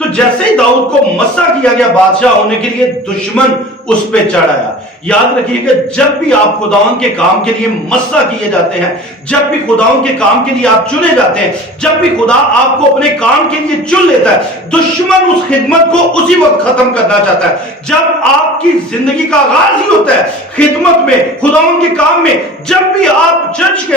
تو جیسے ہی داؤد کو مسا کیا گیا بادشاہ ہونے کے لیے، دشمن اس پہ چڑھ آیا۔ یاد رکھیے کہ جب بھی آپ خداوند کے کام کے لیے مسا کیے جاتے ہیں، جب بھی خداوند کے کام کے لیے آپ چنے جاتے ہیں، جب بھی خدا آپ کو اپنے کام کے لیے چن لیتا ہے، دشمن اس خدمت کو اسی وقت ختم کرنا چاہتا ہے۔ جب آپ کی زندگی کا آغاز ہی ہوتا ہے خدمت میں، خداوند کے کام میں، جب بھی آپ چرچ کے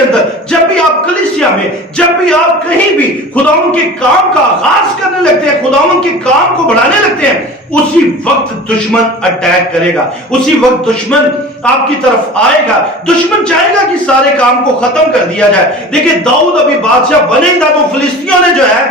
اندر، جب بھی آپ کلیسیا میں، جب بھی آپ کہیں بھی خداوند کے کام کا آغاز کرنے لگتے ہیں، خداوند کے کام کو بڑھانے لگتے ہیں، اسی وقت دشمن اٹیک کرے گا، اسی وقت دشمن آپ کی طرف آئے گا۔ دشمن چاہے گا کہ سارے کام کو ختم کر دیا جائے۔ دیکھیں داؤد ابھی بادشاہ بنے ہی تھا تو فلسطینیوں نے جو ہے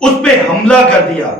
اس پہ حملہ کر دیا،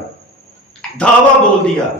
دھاوا بول دیا۔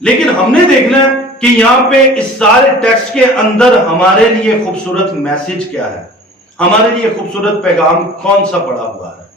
لیکن ہم نے دیکھنا ہے کہ یہاں پہ اس سارے ٹیکسٹ کے اندر ہمارے لیے خوبصورت میسج کیا ہے، ہمارے لیے خوبصورت پیغام کون سا پڑا ہوا ہے۔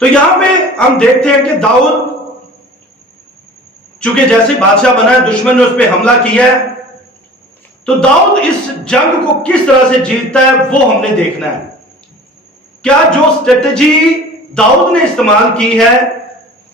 تو یہاں پہ ہم دیکھتے ہیں کہ داؤد چونکہ جیسے بادشاہ بنا ہے، دشمن نے اس پہ حملہ کیا ہے، تو داؤد اس جنگ کو کس طرح سے جیتتا ہے وہ ہم نے دیکھنا ہے۔ کیا جو اسٹریٹجی داؤد نے استعمال کی ہے،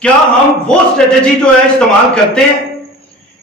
کیا ہم وہ اسٹریٹجی جو ہے استعمال کرتے ہیں؟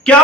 کیا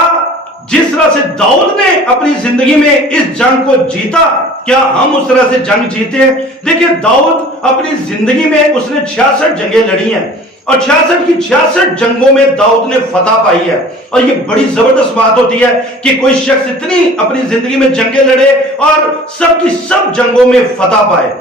جس طرح سے داؤد نے اپنی زندگی میں اس جنگ کو جیتا، کیا ہم اس طرح سے جنگ جیتے ہیں؟ دیکھیں داؤد اپنی زندگی میں اس نے 66 جنگیں لڑی ہیں، اور 66 کی 66 جنگوں میں داؤد نے فتح پائی ہے۔ اور یہ بڑی زبردست بات ہوتی ہے کہ کوئی شخص اتنی اپنی زندگی میں جنگیں لڑے اور سب کی سب جنگوں میں فتح پائے۔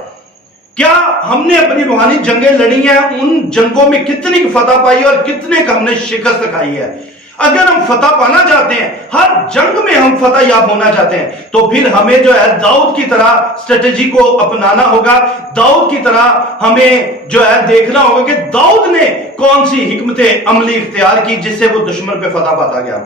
کیا ہم نے اپنی روحانی جنگیں لڑی ہیں؟ ان جنگوں میں کتنی فتح پائی اور کتنے کا ہم نے شکست کھائی ہے؟ اگر ہم فتح پانا چاہتے ہیں، ہر جنگ میں ہم فتح یاب ہونا چاہتے ہیں، تو پھر ہمیں جو ہے داؤد کی طرح اسٹریٹجی کو اپنانا ہوگا۔ داؤد کی طرح ہمیں جو ہے دیکھنا ہوگا کہ داؤد نے کون سی حکمت عملی اختیار کی جس سے وہ دشمن پہ فتح پاتا گیا۔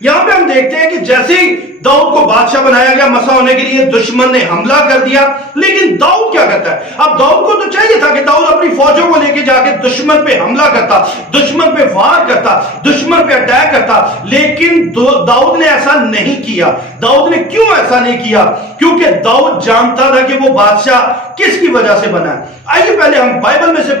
یہاں پہ ہم دیکھتے ہیں کہ جیسے ہی داؤد کو بادشاہ بنایا گیا مسا ہونے کے لیے، دشمن نے حملہ کر دیا۔ لیکن داؤد کیا کرتا ہے؟ اب داؤد کو تو چاہیے تھا کہ داؤد اپنی فوجوں کو لے کے جا کے دشمن پہ حملہ کرتا، دشمن پہ وار کرتا، دشمن پہ اٹیک کرتا، لیکن داؤد نے ایسا نہیں کیا۔ داؤد نے کیوں ایسا نہیں کیا؟ کیونکہ داؤد جانتا تھا کہ وہ بادشاہ کس کی وجہ سے بنا ہے۔ آئیے پہلے ہم بائبل میں سے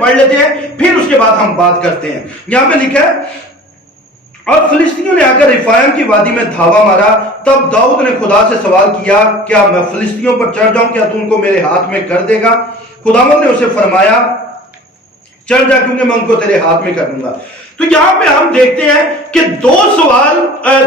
پڑھ لیتے ہیں، پھر اس کے بعد ہم بات کرتے ہیں۔ یہاں پہ لکھا ہے، اور فلسطینیوں نے آ کر ریفائم کی وادی میں دھاوا مارا، تب داؤد نے خدا سے سوال کیا، کیا میں فلسطینیوں پر چڑھ جاؤں؟ کیا تو ان کو میرے ہاتھ میں کر دے گا؟ خداوند نے اسے فرمایا، چڑھ جا، کیونکہ میں ان کو تیرے ہاتھ میں کر دوں گا۔ تو یہاں پہ ہم دیکھتے ہیں کہ دو سوال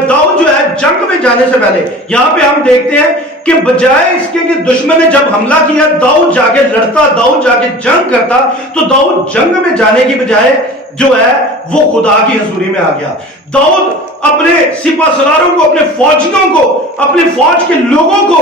داؤد جو ہے جنگ میں جانے سے پہلے، یہاں پہ ہم دیکھتے ہیں کہ بجائے اس کے کہ دشمن نے جب حملہ کیا داؤد جا کے لڑتا، داؤد جا کے جنگ کرتا، تو داؤد جنگ میں جانے کی بجائے جو ہے وہ خدا کی حضوری میں آ گیا۔ داؤد اپنے سپہ سالاروں کو، اپنے فوجیوں کو، اپنے فوج کے لوگوں کو،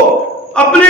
اپنے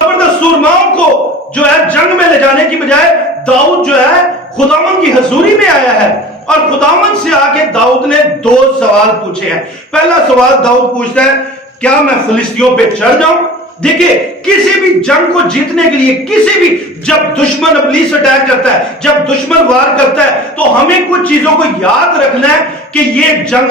زبردست سورماؤں کو جو ہے جنگ میں لے جانے کی بجائے داؤد جو ہے خداوند کی حضوری میں آیا ہے، اور خداوند سے آگے داؤد نے دو سوال پوچھے ہیں۔ پہلا سوال داؤد پوچھتا ہے، کیا میں فلسطینیوں پہ چڑھ جاؤں؟ دیکھیں کسی بھی جنگ کو جیتنے کے لیے، کسی بھی جب دشمن ابلیس اٹیک کرتا ہے، جب دشمن وار کرتا ہے، تو ہمیں کچھ چیزوں کو یاد رکھنا ہے کہ یہ جنگ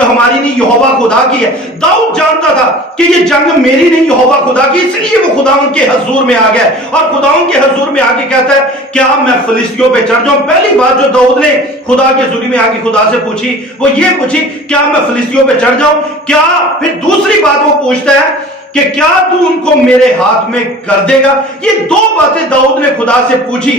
ہماری نہیں، یہوہ خدا کی ہے۔ داؤد جانتا تھا کہ یہ جنگ میری نہیں، یہوہ خدا کی، اس لیے وہ خداوند کے حضور میں آ گیا، اور خداوند کے حضور میں آ کے کہتا ہے، کیا میں فلسطینیوں پہ چڑھ جاؤں؟ پہلی بات جو داؤد نے خدا کے حضوری میں آ کے خدا سے پوچھی وہ یہ پوچھی، کیا میں فلسطینیوں پہ چڑھ جاؤں؟ کیا پھر دوسری بات وہ پوچھتا ہے کہ کیا تو ان کو میرے ہاتھ میں کر دے گا؟ یہ دو باتیں داؤد نے خدا سے پوچھی،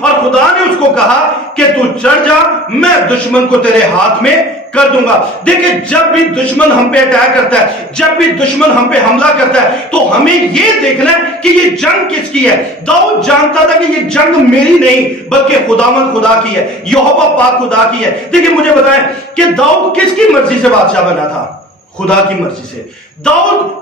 اور خدا نے اس کو کہا کہ تو چڑھ جا، میں دشمن کو تیرے ہاتھ میں کر دوں گا۔ دیکھیں جب بھی دشمن ہم پہ اٹیک کرتا ہے، جب بھی دشمن ہم پہ حملہ کرتا ہے، تو ہمیں یہ دیکھنا ہے کہ یہ جنگ کس کی ہے۔ داؤد جانتا تھا کہ یہ جنگ میری نہیں بلکہ خداوند خدا کی ہے، یہوہ پاک خدا کی ہے۔ دیکھیں مجھے بتائیں کہ داؤد کس کی مرضی سے بادشاہ بنا تھا؟ خدا کی مرضی سے۔ داؤد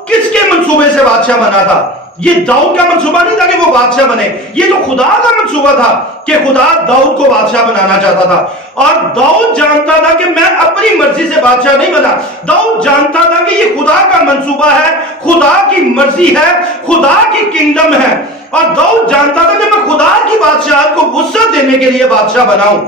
کس کے منصوبے سے بادشاہ بنا تھا؟ یہ داؤد کا منصوبہ نہیں تھا کہ وہ بادشاہ بنے، یہ تو خدا کا منصوبہ تھا کہ خدا داؤد کو بادشاہ بنانا چاہتا تھا۔ اور داؤد جانتا تھا کہ میں اپنی مرضی سے بادشاہ نہیں بنا، داؤد جانتا تھا کہ یہ خدا کا منصوبہ ہے، خدا کی مرضی ہے، خدا کی کنگڈم ہے، اور داؤد جانتا تھا کہ میں خدا کی بادشاہت کو وسعت دینے کے لیے بادشاہ بناؤں،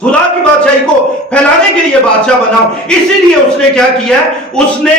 خدا کی بادشاہی کو پھیلانے کے لیے بادشاہ بناؤں۔ اسی لیے اس نے کیا کیا ہے؟ اس نے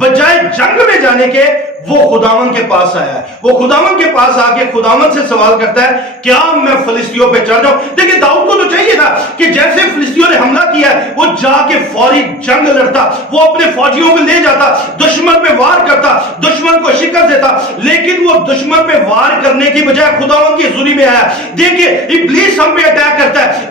بجائے جنگ میں جانے کے وہ خداوند کے پاس آیا ہے. وہ خداوند کے پاس آ کے خداوند سے سوال کرتا ہے کیا میں فلسطینیوں پہ چڑھ جاؤں. دیکھیں داؤد کو تو چاہیے تھا کہ جیسے فلسطینیوں نے حملہ کیا ہے وہ جا کے فوری جنگ لڑتا, وہ اپنے فوجیوں کو لے جاتا, دشمن پہ وار کرتا, دشمن کو شکست دیتا. لیکن وہ دشمن پہ وار کرنے کی بجائے خداوند کی حضوری میں آیا. دیکھیں ابلیس ہم پہ اٹیک کرتا ہے,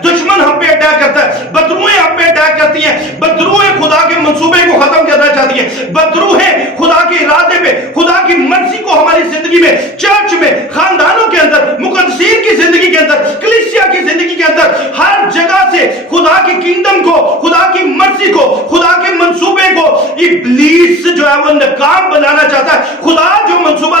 دشمن ہم پہ اٹیک کرتا ہے, بدروہیں ہم پہ اٹیک کرتی ہیں, بدروہیں خدا کے منصوبے کو ختم کرنا چاہتی ہیں, بدروہیں خدا کے ارادے پہ, خدا کی مرضی کو ہماری زندگی میں, چرچ میں, خاندانوں کے اندر, مقدسین کی زندگی کے اندر, کلیسیا کی زندگی کے اندر, ہر جگہ سے خدا کی کینگڈم کو, خدا کی مرضی کو, خدا کے منصوبے کو ابلیس جو ہے وہ ناکام بنانا چاہتا ہے. خدا جو منصوبہ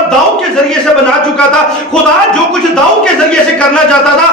داؤد کے ذریعے سے بنا چکا تھا, خدا جو کچھ داؤد کے ذریعے سے کرنا چاہتا تھا,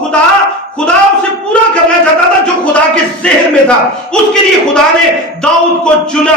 خدا اسے پورا کرنا چاہتا تھا جو خدا کے ذہن میں تھا. اس کے لیے خدا نے داؤد کو چنا,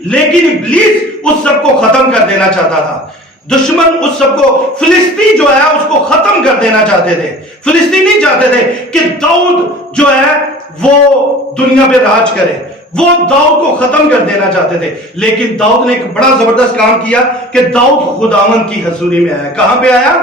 لیکن ابلیس اس سب کو ختم کر دینا چاہتا تھا. دشمن اس سب کو, فلسطین جو ہے اس کو ختم کر دینا چاہتے تھے. فلسطین نہیں چاہتے تھے کہ داؤد جو ہے وہ دنیا پہ راج کرے, وہ داؤد کو ختم کر دینا چاہتے تھے. لیکن داؤد نے ایک بڑا زبردست کام کیا کہ داؤد خداوند کی حضوری میں آیا. کہاں پہ آیا؟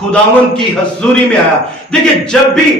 خداوند کی حضوری میں آیا. دیکھیں جب بھی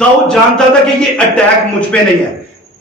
داؤد جانتا تھا کہ یہ اٹیک مجھ پہ نہیں ہے,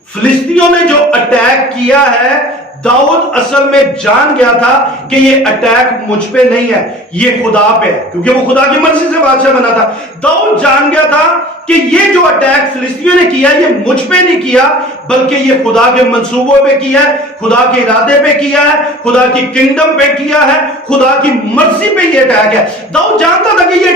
فلسطینیوں نے جو اٹیک کیا ہے داؤد اصل میں جان گیا تھا کہ یہ اٹیک مجھ پہ نہیں ہے, یہ خدا پہ ہے, کیونکہ وہ خدا کی مرضی سے بادشاہ بنا تھا. داؤد جان گیا تھا کہ یہ جو اٹیک فلسطینیوں نے کیا یہ مجھ پہ نہیں کیا, بلکہ یہ خدا کے منصوبوں پہ کیا ہے, خدا کے ارادے پہ کیا ہے, خدا کی کنگڈم پہ کیا ہے, خدا کی مرضی پہ یہ اٹیک ہے. داؤد جانتا تھا کہ یہ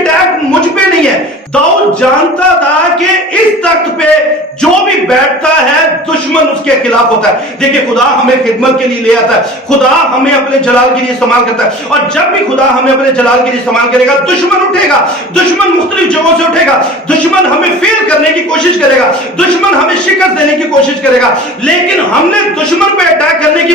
اٹیک مجھ پہ نہیں ہے. داؤد جانتا تھا کہ اس تخت پہ جو بھی بیٹھتا ہے دشمن اس کے خلاف ہوتا ہے. دیکھیں خدا ہمیں خدمت کے لیے لے آتا ہے, خدا ہمیں اپنے جلال کے لیے استعمال کرتا ہے, اور جب بھی خدا ہمیں اپنے جلال کے لیے استعمال کرے گا دشمن اٹھے گا, دشمن مختلف جگہوں سے اٹھے گا, دشمن ہمیں فیل کرنے کی کوشش کرے گا, دشمن ہمیں شکست دینے کی کوشش کرے گا. لیکن ہم نے دشمن پہ اٹیک کرنے کی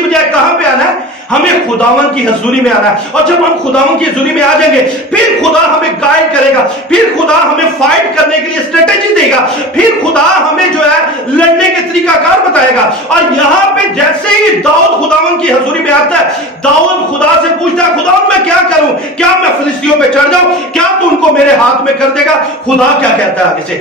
بجائے کہاں پہ آنا ہے؟ ہمیں خداوند کی حضوری میں آنا ہے. اور جب ہم خداوند کی حضوری میں آ جائیں گے پھر خدا ہمیں گائیڈ کرے گا, پھر خدا ہمیں فائٹ کرنے کے لیے اسٹریٹجی دے گا, پھر خدا ہمیں جو ہے لڑنے کے طریقہ کار بتائے گا. اور یہاں پہ جیسے ہی داؤد خداوند کی حضوری میں آتا ہے, داؤد خدا سے پوچھتا ہے خداوند میں کیا کروں, کیا میں فلسطینیوں پہ چڑھ جاؤں, کیا تو ان کو میرے ہاتھ میں کر دے گا؟ خدا کیا کہتا ہے آگے سے؟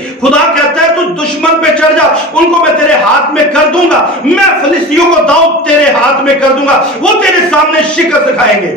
خدا کہتا ہے تو دشمن پہ چڑھ جا, ان کو میں تیرے ہاتھ میں کر دوں گا, میں فلسطینیوں کو داؤد تیرے ہاتھ میں کر دوں گا, وہ تیرے سامنے شکست دکھائیں گے.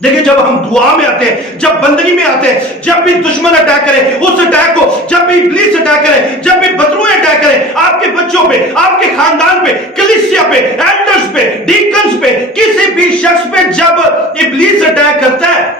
دیکھیں جب ہم دعا میں آتے ہیں, جب بندگی میں آتے ہیں, جب بھی دشمن اٹیک کرے اس اٹیک کو, جب بھی ابلیس اٹیک کرے, جب بھی بدروہیں اٹیک کرے آپ کے بچوں پہ, آپ کے خاندان پہ, کلیسیا پہ, ایلڈرز پہ, ڈیکنز پہ, کسی بھی شخص پہ جب ابلیس اٹیک کرتا ہے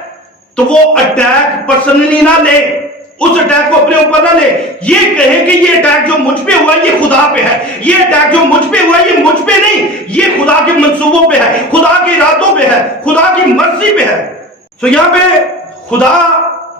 تو وہ اٹیک پرسنلی نہ لے, اس اٹیک کو اپنے اوپر نہ لے, یہ کہیں کہ یہ اٹیک جو مجھ پہ ہوا یہ خدا پہ ہے, یہ اٹیک جو مجھ پہ ہوا یہ مجھ پہ نہیں, یہ خدا کے منصوبوں پہ ہے, خدا کے ارادوں پہ ہے, خدا کی مرضی پہ ہے. تو یہاں پہ خدا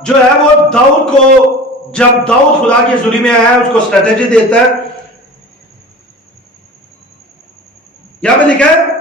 جو ہے وہ داؤد کو, جب داؤد خدا کی حضوری میں آیا ہے اس کو اسٹریٹجی دیتا ہے. یہاں پہ لکھا ہے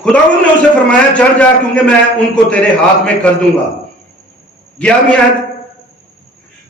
خداوند نے اسے فرمایا چڑھ جا کیونکہ میں ان کو تیرے ہاتھ میں کر دوں گا. 11ویں آیت,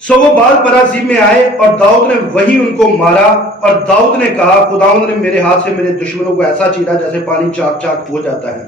سو وہ بال پرازیم میں آئے اور داؤد نے وہی ان کو مارا, اور داؤد نے کہا خداوند نے میرے ہاتھ سے میرے دشمنوں کو ایسا چیرا جیسے پانی چاک چاک ہو جاتا ہے.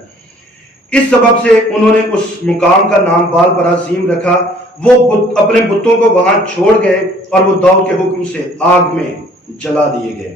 اس سبب سے انہوں نے اس مقام کا نام بال پرازیم رکھا. وہ اپنے بتوں کو وہاں چھوڑ گئے اور وہ داؤد کے حکم سے آگ میں جلا دیے گئے.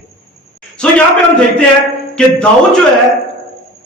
سو یہاں پہ ہم دیکھتے ہیں کہ داؤد جو ہے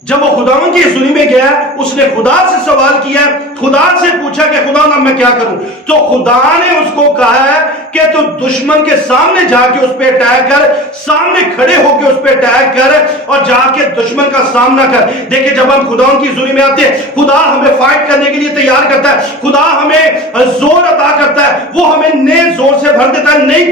جب وہ خداوند کی حضوری میں گیا اس نے خدا سے سوال کیا, خدا سے پوچھا کہ خدا میں کیا کروں, تو خدا نے اس کو کہا ہے کہ تو دشمن کے سامنے جا کے اس پہ اٹیک کر, سامنے کھڑے ہو کے اس پہ اٹیک کر اور جا کے دشمن کا سامنا کر. دیکھیں جب ہم خداوند کی حضوری میں آتے ہیں خدا ہمیں فائٹ کرنے کے لیے تیار کرتا ہے, خدا ہمیں زور عطا کرتا ہے, وہ ہمیں نئے زور سے بھر دیتا ہے, نئی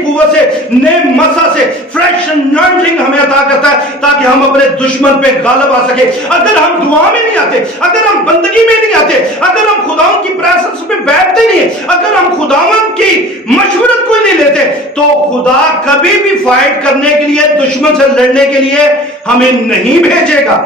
قوت سے, نئے مسا سے, فریش انرجی ہمیں عطا کرتا ہے تاکہ ہم اپنے دشمن پہ غالب آ سکے. اگر ہم دعا میں نہیں آتے, اگر ہم بندگی میں نہیں آتے, اگر ہم خداوند کی پریزنس میں بیٹھتے نہیں ہیں, اگر ہم خداوند کی مشورت کوئی نہیں لیتے, تو خدا کبھی بھی فائٹ کرنے کے لیے, دشمن سے لڑنے کے لیے ہمیں نہیں بھیجے گا.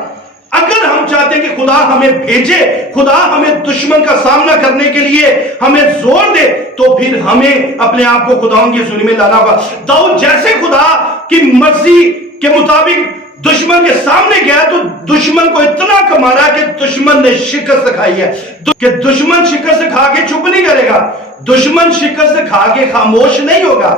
اگر ہم چاہتے ہیں کہ خدا ہمیں بھیجے, خدا ہمیں دشمن کا سامنا کرنے کے لیے ہمیں زور دے, تو پھر ہمیں اپنے آپ کو خداوند کی حضوری میں لانا ہوگا. داؤد جیسے خدا کی مرضی کے مطابق دشمن کے سامنے گیا تو دشمن کو اتنا کمارا کہ دشمن نے شکست کھائی ہے، کہ دشمن شکست کھا کے چپ نہیں کرے گا، دشمن شکست کھا کے خاموش نہیں ہوگا۔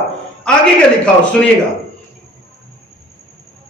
آگے کیا لکھا ہو سنیے گا،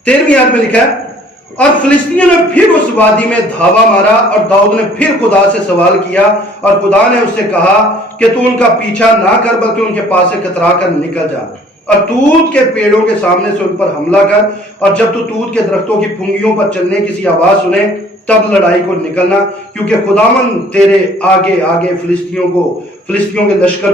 13ویں آیت میں لکھا ہے، اور فلسطینیوں نے پھر اس وادی میں دھاوا مارا، اور داؤد نے پھر خدا سے سوال کیا، اور خدا نے اس سے کہا کہ تو ان کا پیچھا نہ کر بلکہ ان کے پاس سے کترا کر نکل جا، اور توت کے پیڑوں کے سامنے سے ان پر حملہ کر، اور جب تو توت کے درختوں کی پھنگیوں پر چلنے کسی آواز سنے تب لڑائی کو نکلنا، کیونکہ خداوند تیرے آگے آگے فلسطینیوں کے لشکر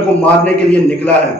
کو مارنے کے لیے نکلا ہے۔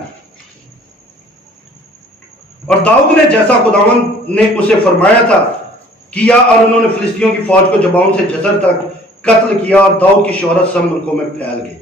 اور داؤد نے جیسا خداوند نے اسے فرمایا تھا کیا، اور انہوں نے فلسطینیوں کی فوج کو جباؤن سے جزر تک قتل کیا، اور داؤد کی شہرت سب ملکوں میں پھیل گئی۔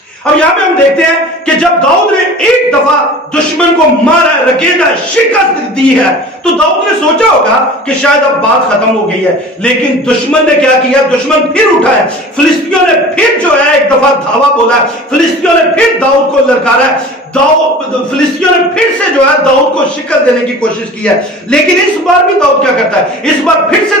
اب یہاں پہ ہم دیکھتے ہیں کہ جب داؤد نے ایک دفعہ دشمن کو مارا، رکیدہ شکست دی ہے، تو داؤد نے سوچا ہوگا کہ شاید اب بات ختم ہو گئی ہے، لیکن دشمن نے کیا کیا؟ دشمن پھر اٹھا ہے، فلسطینیوں نے پھر جو ہے ایک دفعہ دھاوا بولا ہے، فلسطینیوں نے پھر داؤد کو للکارا ہے، فلسطینیوں نے پھر سے جو ہے داؤد کو شکست دینے کی کوشش کی ہے، لیکن اس بار بھی داؤد کیا کرتا ہے؟ اس بار پھر سے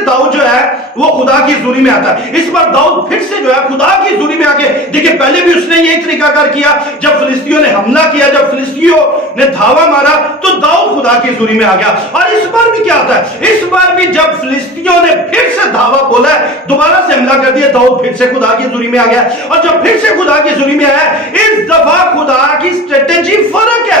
داؤد جو ہے وہ خدا کی حضوری میں آتا ہے، اس بار داؤد پھر سے جو ہے خدا کی حضوری میں آگے، دیکھیں پہلے بھی اس نے یہی طریقہ کار کیا، جب فلسطینیوں نے حملہ کیا، جب فلسطینیوں نے دھاوا مارا تو داؤد خدا کی حضوری میں آ گیا، اور اس بار بھی کیا ہوتا ہے؟ اس بار بھی جب فلسطینیوں نے پھر سے دھاوا بولا ہے، دوبارہ سے حملہ کر دیا، داؤد پھر سے خدا کی حضوری میں آ گیا، اور جب پھر سے خدا کی حضوری میں آیا، اس دفعہ خدا کی اسٹریٹجی فرق ہے،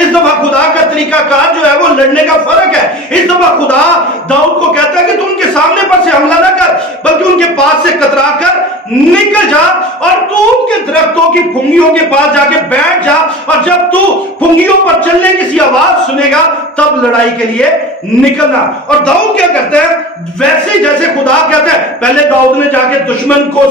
اس دفعہ خدا کا طریقہ کار جو ہے وہ لڑنے کا فرق ہے، اس دفعہ خدا داؤد کو کہتا ہے کہ تم ان کے سامنے پر سے حملہ نہ کر بلکہ ان کے پاس سے کترا کر نکل جا، اور تو ان کے درختوں کی پھنگیوں کے پاس جا کے بیٹھ جا، اور جب تو پھنگیوں پر چلنے کسی آواز سنے گا تب لڑائی کے لیے نکلنا۔ اور داؤد کیا کرتا ہے؟ ویسے جیسے خدا کہتا ہے، پہلے داؤد نے جا کے دشمن کو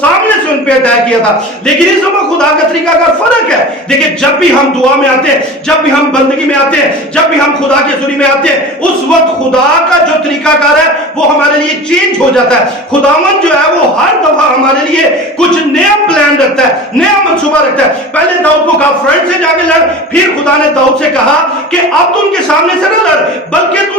سامنے سے ان پہ اٹیک کیا تھا، لیکن اس دفعہ خدا کا طریقہ کا فرق ہے۔ دیکھیں جب بھی ہم دعا میں آتے ہیں، جب بھی ہم بندگی میں آتے ہیں، جب بھی ہم خدا کے حضوری میں آتے ہیں، اس وقت خدا کا جو طریقہ کار ہے وہ ہمارے لیے چینج ہو جاتا ہے۔ خداوند جو ہے وہ ہر دفعہ ہمارے لیے کچھ نیا پلان رکھتا ہے، نیا منصوبہ رکھتا ہے۔ پہلے داؤد کو کہا فرنٹ سے جا کے لڑ، پھر خدا نے داؤد سے کہا کہ اب تو ان کے سامنے سے نہ لڑ بلکہ تو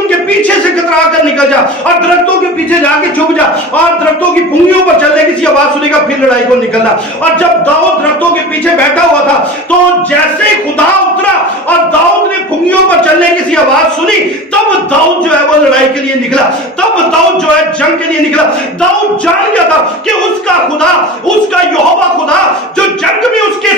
ان کے پیچھے سے کترا کر نکل جا، اور درختوں کے پیچھے جا کے چھپ جا، اور درختوں کی پھنگیوں پر چلنے کسی آواز سنے گا پھر لڑائی کو نکلنا۔ اور جب داؤد درختوں کے پیچھے بیٹھا ہوا تھا تو جیسے خدا اترا اور داؤد نے پھنگیوں پر چلنے کسی آواز سنی، تب داؤد جو ہے وہ لڑائی کے لیے نکلا، تب داؤد جو ہے جنگ کے لیے نکلا۔ داؤد جان گیا تھا کہ اس کا خدا، اس کا یہوہ خدا جو جنگ میں اس کے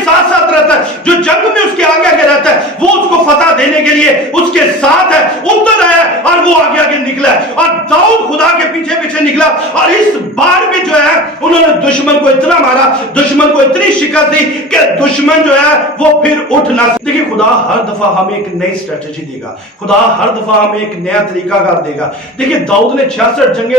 ساتھ ساتھ رہتا ہے، جو جنگ میں اس کے آگے آگے رہتا ہے، وہ اس کو فتح دینے کے لیے اس کے ساتھ ہے، اتر آیا اور وہ آگے آگے نکلا ہے، اور داؤد خدا کے پیچھے پیچھے نکلا۔ اور اس بار بھی جو ہے انہوں نے دشمن کو اتنا مارا، دشمن کو اتنی شکست دی کہ دشمن جو ہے وہ پھر اٹھ نہ سکے۔ دیکھیں خدا ہر دفعہ ہمیں ایک نئی اسٹریٹجی دے گا، خدا ہر دفعہ ہمیں ایک نیا طریقہ کار دے گا۔ دیکھیں داؤد نے 66 جنگیں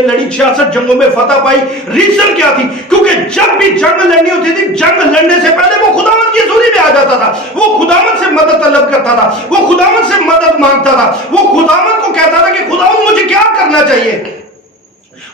لڑی، 66 جنگوں میں فتح پائی۔ ریزن کیا تھی؟ کیونکہ جب بھی جنگ لڑنی ہوتی تھی، جنگ لڑنے سے پہلے وہ خداوند کی حضوری میں آ جاتا تھا، وہ خداوند سے مدد طلب کرتا تھا، وہ خداوند سے مدد مانگتا تھا، وہ خداوند کو کہتا تھا کہ خداوند مجھے کیا کرنا چاہیے،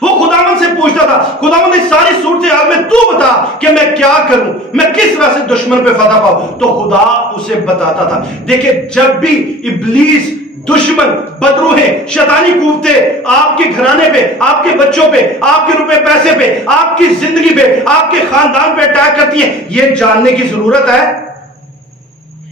وہ خداوند سے پوچھتا تھا خداوند اس ساری صورتحال میں تو بتا کہ میں کیا کروں، میں کس طرح سے دشمن پہ فتح پاؤں، تو خدا اسے بتاتا تھا۔ دیکھیں جب بھی ابلیس، دشمن، بدروہیں، شیطانی قوتیں آپ کے گھرانے پہ، آپ کے بچوں پہ، آپ کے روپے پیسے پہ، آپ کی زندگی پہ، آپ کے خاندان پہ اٹیک کرتی ہیں، یہ جاننے کی ضرورت ہے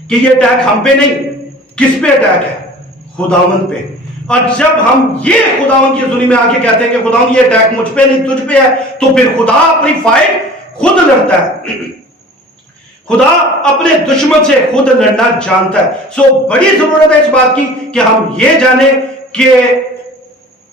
کہ یہ اٹیک ہم پہ نہیں، کس پہ اٹیک ہے؟ خداوند پہ۔ اور جب ہم یہ خداوند کی حضوری میں آ کے کہتے ہیں کہ خداوند یہ اٹیک مجھ پہ نہیں تجھ پہ ہے، تو پھر خدا اپنی فائٹ خود لڑتا ہے، خدا اپنے دشمن سے خود لڑنا جانتا ہے۔ سو بڑی ضرورت ہے اس بات کی کہ ہم یہ جانیں کہ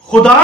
خدا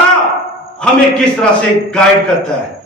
ہمیں کس طرح سے گائیڈ کرتا ہے۔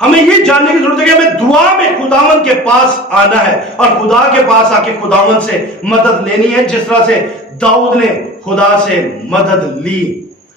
ہمیں یہ جاننے کی ضرورت ہے کہ ہمیں دعا میں خداوند کے پاس آنا ہے اور خدا کے پاس آ کے خداوند سے مدد لینی ہے، جس طرح سے داؤد نے خدا سے مدد لی،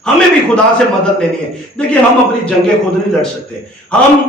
ہمیں بھی خدا سے مدد لینی ہے۔ دیکھیں ہم اپنی جنگیں خود نہیں لڑ سکتے، ہم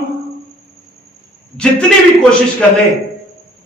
جتنی بھی کوشش کر لیں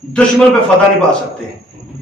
دشمن پہ فتح نہیں پا سکتے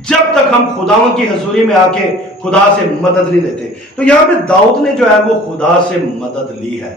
جب تک ہم خداوند کی حضوری میں آ کے خدا سے مدد نہیں لیتے۔ تو یہاں پہ داؤد نے جو ہے وہ خدا سے مدد لی ہے،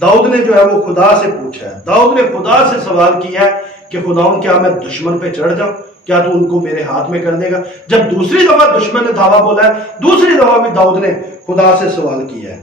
داؤد نے جو ہے وہ خدا سے پوچھا ہے، داؤد نے خدا سے سوال کیا ہے کہ خداوند کیا میں دشمن پہ چڑھ جاؤں؟ کیا تو ان کو میرے ہاتھ میں کر دے گا؟ جب دوسری دفعہ دشمن نے دعویٰ بولا ہے، دوسری دفعہ بھی داؤد نے خدا سے سوال کیا ہے.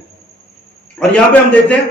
اور یہاں پہ ہم دیکھتے ہیں،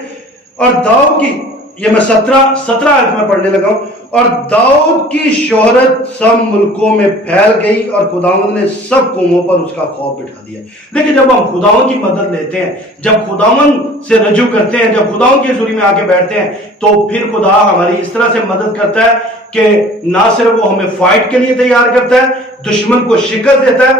اور داؤد کی، یہ میں 17 آیت میں پڑھنے لگا ہوں، اور داؤد کی شہرت سب ملکوں میں پھیل گئی اور خداوند نے سب قوموں پر اس کا خوف بٹھا دیا. لیکن جب ہم خداوند کی مدد لیتے ہیں، جب خداوند سے رجوع کرتے ہیں، جب خداوند کی حضوری میں آ کے بیٹھتے ہیں، تو پھر خدا ہماری اس طرح سے مدد کرتا ہے کہ نہ صرف وہ ہمیں فائٹ کے لیے تیار کرتا ہے، دشمن کو شکست دیتا ہے،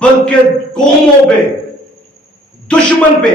بلکہ قوموں پہ، دشمن پہ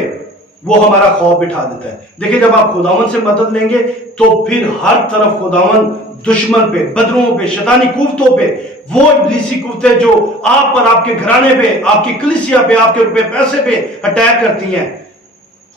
وہ ہمارا خوف بٹھا دیتا ہے. دیکھیں جب آپ خداوند سے مدد لیں گے تو پھر ہر طرف خداوند دشمن پہ، بدروں پہ، شیطانی قوتوں پہ، وہ ابلیسی قوتیں جو آپ پر، آپ کے گھرانے پہ، آپ کی کلیسیا پہ، آپ کے روپے پیسے پہ اٹیک کرتی ہیں،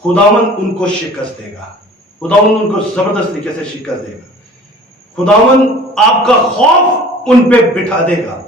خداوند ان کو شکست دے گا. خداوند ان کو زبردست طریقے سے شکست دے گا. خداوند آپ کا خوف ان پہ بٹھا دے گا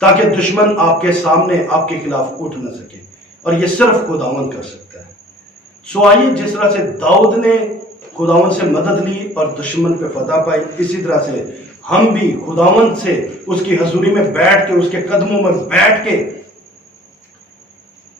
تاکہ دشمن آپ کے سامنے، آپ کے خلاف اٹھ نہ سکے. اور یہ صرف خداوند کر سکتا ہے. سو آئیے، جس طرح سے داؤد نے خداوند سے مدد لی اور دشمن پہ فتح پائی، اسی طرح سے ہم بھی خداوند سے اس کی حضوری میں بیٹھ کے، اس کے قدموں میں بیٹھ کے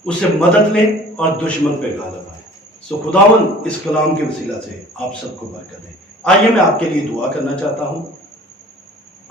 اس سے مدد لیں اور دشمن پہ غالب آئیں. سو خداوند اس کلام کے وسیلہ سے آپ سب کو برکت دے. آئیے میں آپ کے لیے دعا کرنا چاہتا ہوں،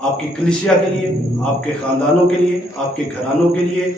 آپ کی کلیسیا کے لیے، آپ کے خاندانوں کے لیے، آپ کے گھرانوں کے لیے،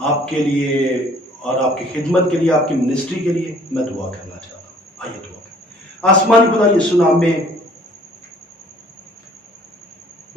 آپ کے لیے اور آپ کی خدمت کے لیے، آپ کی منسٹری کے لیے میں دعا کرنا چاہتا ہوں. آئیے دعا کریں. آسمانی خدا، یسوع نام میں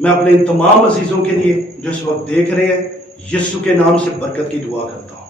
میں اپنے ان تمام عزیزوں کے لیے جو اس وقت دیکھ رہے ہیں، یسوع کے نام سے برکت کی دعا کرتا ہوں.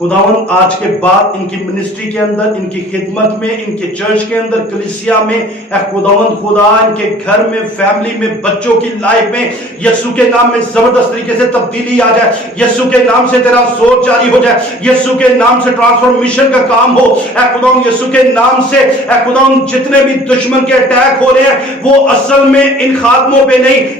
خداوند آج کے بعد ان کی منسٹری کے اندر، ان کی خدمت میں، ان کے چرچ کے اندر، کلیسیا میں، اے خداوند خدا، ان کے گھر میں، فیملی میں، بچوں کی لائف میں یسوع کے نام میں زبردست طریقے سے تبدیلی آ جائے. یسوع کے نام سے تیرا زور جاری ہو جائے. یسوع کے نام سے ٹرانسفارمیشن کا کام ہو. اے خداوند یسوع کے نام سے، اے خداوند جتنے بھی دشمن کے اٹیک ہو رہے ہیں وہ اصل میں ان خادموں پہ نہیں،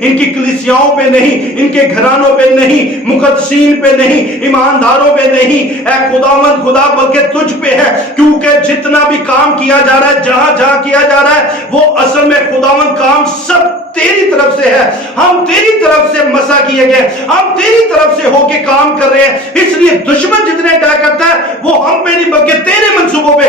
ان کی کلیسیاؤں پہ نہیں، ان کے گھرانوں پہ نہیں، مقدسین پہ نہیں، ایمانداروں پہ نہیں، اے خداوند خدا، بلکہ تجھ پہ ہے. کیونکہ جتنا بھی کام کیا جا رہا ہے، جہاں جہاں کیا جا رہا ہے، وہ اصل میں خداوند کام سب تیری طرف سے ہے. ہم تیری طرف سے مسا کیے گئے، ہم تیری طرف سے ہو کے کام کر رہے ہیں. اس لیے دشمن جتنے اٹیک کرتا ہے وہ ہم پہ نہیں، بلکہ تیرے منصوبوں پہ،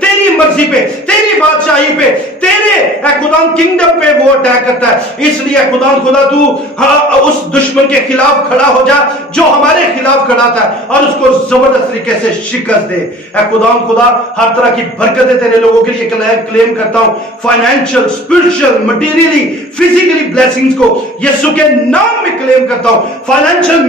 تیری مرضی پہ، تیری بادشاہی پہ، تیرے اے خداوند کنگڈم پہ وہ اٹیک کرتا ہے. اس لیے خداوند خدا، تو اس دشمن کے خلاف کھڑا ہو جا جو ہمارے خلاف کھڑا تھا، اور اس کو زبردست طریقے سے شکست دے. اے خداوند خدا، ہر طرح کی برکتیں تیرے لوگوں کے لیے کلیم کرتا ہوں. Financial, spiritual, materially, physically blessings کو یسوع کے نام میں کلیم کرتا ہوں. فائنینشل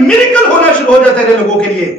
میریکل ہونا شروع ہو جائے تیرے لوگوں کے لیے،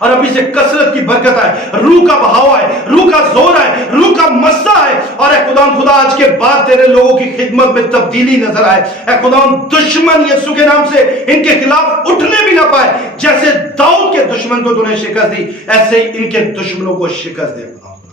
اور ابھی سے کثرت کی برکت آئے، روح کا بہاؤ آئے، روح کا زور آئے، روح کا مسا آئے. اور اے خداوند خدا، آج کے بعد تیرے لوگوں کی خدمت میں تبدیلی نظر آئے. اے خداوند دشمن یسوع کے نام سے ان کے خلاف اٹھنے بھی نہ پائے. جیسے داؤد کے دشمن کو تو نے شکست دی، ایسے ہی ان کے دشمنوں کو شکست دے. خداوند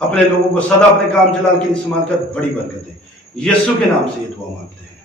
اپنے لوگوں کو سدا اپنے کام جلال کے لیے استعمال کر، بڑی برکت دے. یسوع کے نام سے یہ دعا مانگتے ہیں،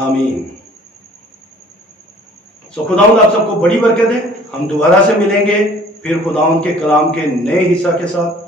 آمین. سو خداوند آپ سب کو بڑی برکت ہے. ہم دوبارہ سے ملیں گے پھر خداوند کے کلام کے نئے حصہ کے ساتھ.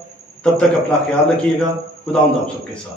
تب تک اپنا خیال رکھیے گا. خداوند آپ سب کے ساتھ.